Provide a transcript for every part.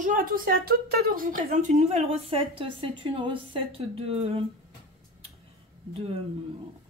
Bonjour à tous et à toutes, donc je vous présente une nouvelle recette. C'est une recette de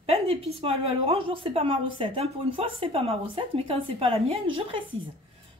pain d'épices moelleux à l'orange. Donc c'est pas ma recette, hein. Pour une fois c'est pas ma recette, mais quand c'est pas la mienne je précise.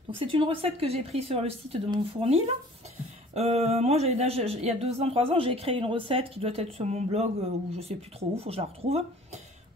Donc c'est une recette que j'ai prise sur le site de mon fournil. Moi il y a 2 ans, 3 ans j'ai créé une recette qui doit être sur mon blog ou je sais plus trop où, faut que je la retrouve.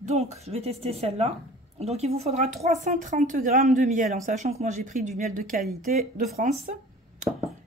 Donc je vais tester celle-là. Donc il vous faudra 330 g de miel, en sachant que moi j'ai pris du miel de qualité de France.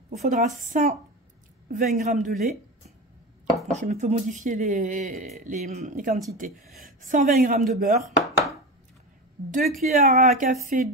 Il vous faudra 120 g de lait. Je peux modifier les quantités. 120 g de beurre. 2 cuillères à café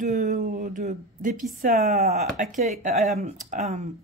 d'épices à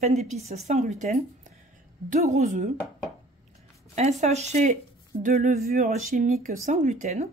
pain d'épices sans gluten. 2 gros œufs. Un sachet de levure chimique sans gluten.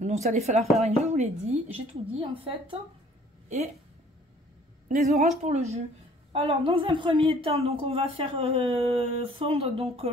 Donc ça les fait la farine, je vous l'ai dit, j'ai tout dit en fait. Et les oranges pour le jus. Alors dans un premier temps, donc on va faire fondre, donc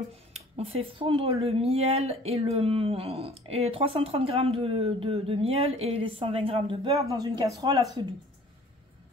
on fait fondre le miel et les 330 g de miel et les 120 g de beurre dans une casserole à feu doux.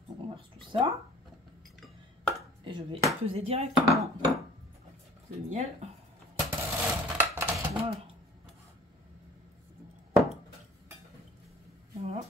Donc on verse tout ça. Et je vais peser directement le miel. Voilà. Voilà.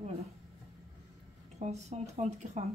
Voilà. 330 g. En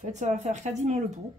fait, ça va faire quasiment le pot.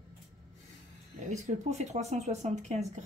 Puisque le pot fait 375 g.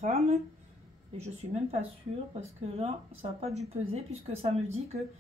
Et je suis même pas sûre parce que là, ça n'a pas dû peser puisque ça me dit que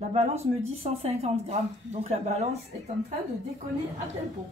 la balance me dit 150 g. Donc la balance est en train de déconner à tel pot.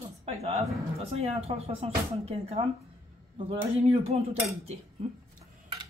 Bon, c'est pas grave. De toute façon, il y a un 375 g. Donc voilà, j'ai mis le pot en totalité.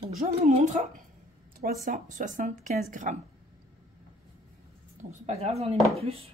Donc je vous montre 375 g. Donc c'est pas grave, j'en ai mis plus.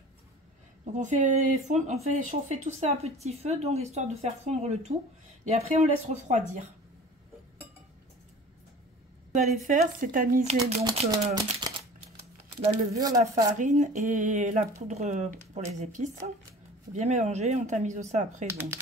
Donc on fait chauffer tout ça à petit feu, donc histoire de faire fondre le tout. Et après on laisse refroidir. Ce que vous allez faire, c'est tamiser donc la levure, la farine et la poudre pour les épices. Bien mélanger, on tamise ça après. Donc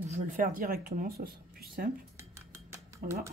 je vais le faire directement, ce sera plus simple. Voilà.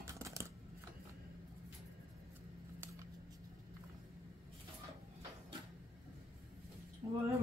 Voilà.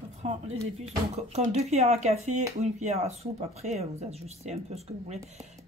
On prend les épices, donc quand 2 cuillères à café ou 1 cuillère à soupe, après vous ajustez un peu ce que vous voulez.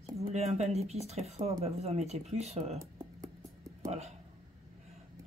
Si vous voulez un pain d'épices très fort, ben, vous en mettez plus. Voilà.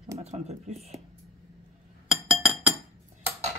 Je vais mettre un peu plus.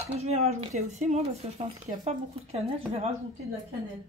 Ce que je vais rajouter aussi, moi, parce que je pense qu'il n'y a pas beaucoup de cannelle, je vais rajouter de la cannelle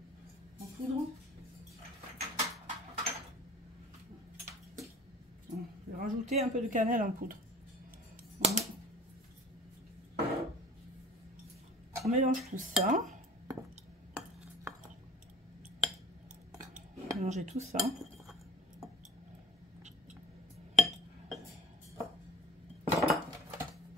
en poudre. Je vais rajouter un peu de cannelle en poudre. On mélange tout ça. Mélangez tout ça.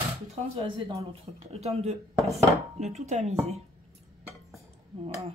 Je vais transvaser dans l'autre, le temps de tout tamiser. Voilà.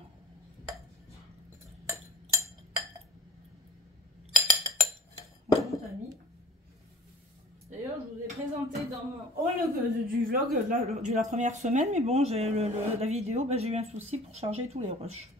D'ailleurs, je vous ai présenté dans mon haul du vlog de la première semaine, mais bon, la vidéo, ben, j'ai eu un souci pour charger tous les rushs.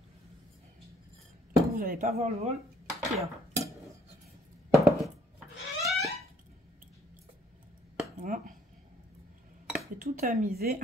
Vous n'allez pas voir le haul qu'il y a. Voilà. C'est tout tamisé.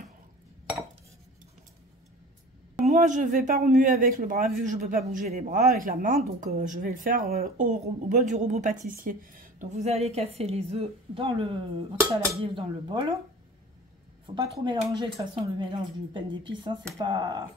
Moi, je ne vais pas remuer avec le bras, vu que je ne peux pas bouger les bras avec la main, donc je vais le faire au bol du robot pâtissier. Donc vous allez casser les œufs dans le saladier ou dans le bol. Il ne faut pas trop mélanger, de toute façon le mélange du pain d'épices, hein, c'est pas,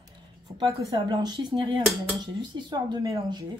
faut pas que ça blanchisse ni rien, le mélange, c'est juste histoire de mélanger.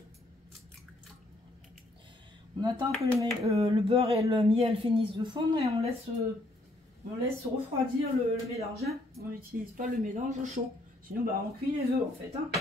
On attend que le beurre et le miel finissent de fondre et on laisse refroidir le mélange. Hein. On n'utilise pas le mélange chaud, sinon bah, on cuit les œufs en fait. Hein.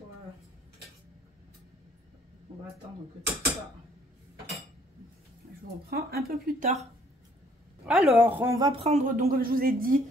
Voilà. On va attendre que tout ça. Je vous reprends un peu plus tard. Alors, on va prendre, donc comme je vous ai dit,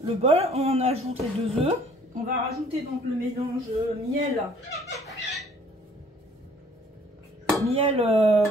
le bol. On ajoute les 2 œufs. On va rajouter donc le mélange miel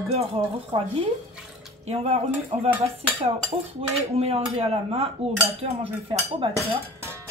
beurre refroidi. Et on va passer ça au fouet ou mélanger à la main ou au batteur. Moi, je vais le faire au batteur.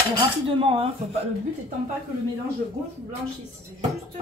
Et rapidement, hein, faut pas, le but étant pas que le mélange gonfle ou blanchisse, c'est juste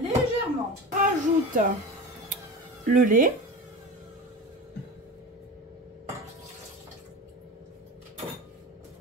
légèrement. On ajoute le lait.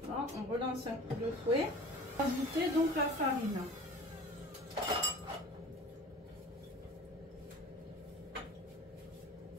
Voilà, on relance un coup de fouet. Ajouter donc la farine.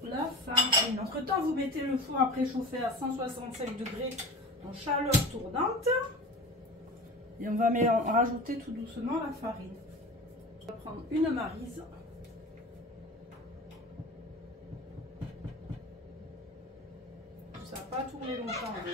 La farine. Entre temps, vous mettez le four à préchauffer à 165 degrés en chaleur tournante. Et on va rajouter tout doucement la farine. On va prendre une maryse. Ça va pas tourner longtemps le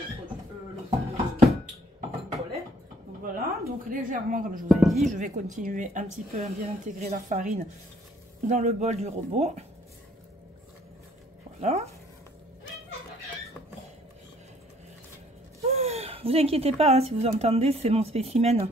collet. Donc voilà, donc légèrement comme je vous ai dit, je vais continuer un petit peu à bien intégrer la farine dans le bol du robot. Voilà. Vous inquiétez pas, hein, si vous entendez, c'est mon spécimen.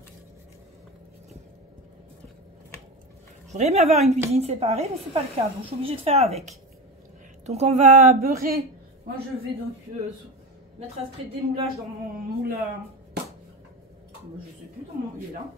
J'aurais aimé avoir une cuisine séparée, mais c'est pas le cas, donc je suis obligée de faire avec. Donc on va beurrer. Moi je vais donc mettre un spray de démoulage dans mon moule à... Je sais plus, il est là.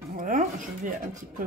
Voilà, je vais un petit peu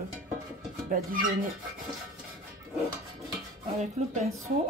badigeonner avec le pinceau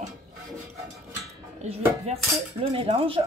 et je vais verser le mélange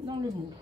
dans le moule.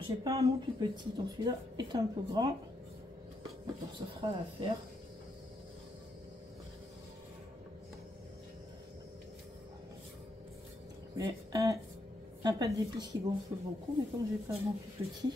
J'ai pas un moule plus petit, donc celui-là est un peu grand, donc ça fera l'affaire. Mais un pâte d'épices qui gonfle beaucoup, mais comme j'ai pas un moule plus petit,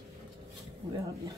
on verra bien.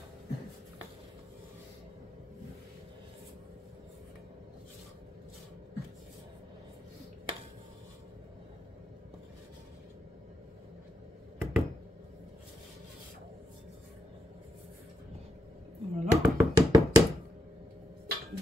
Voilà.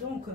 Donc,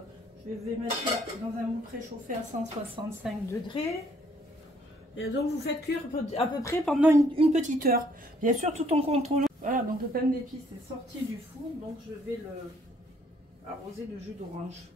je vais mettre dans un moule préchauffé à 165 degrés. Et donc, vous faites cuire à peu près pendant une petite heure. Bien sûr, tout en contrôlant. Voilà, donc le pain d'épices est sorti du four. Donc, je vais le arroser de jus d'orange.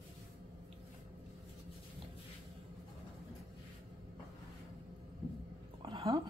Voilà.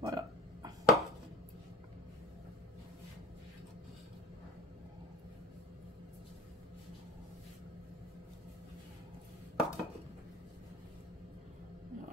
Voilà.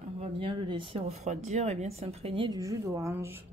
On va bien le laisser refroidir et bien s'imprégner du jus d'orange.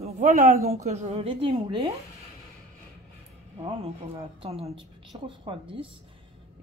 Donc voilà, donc je l'ai démoulé. Voilà, donc on va attendre un petit peu qu'il refroidisse.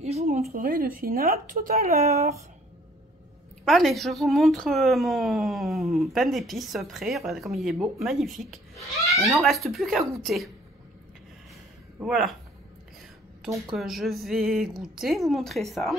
Et je vous montrerai le final tout à l'heure. Allez, je vous montre mon pain d'épices prêt. Regardez comme il est beau, magnifique. Il n'en reste plus qu'à goûter. Voilà. Donc je vais goûter, vous montrer ça.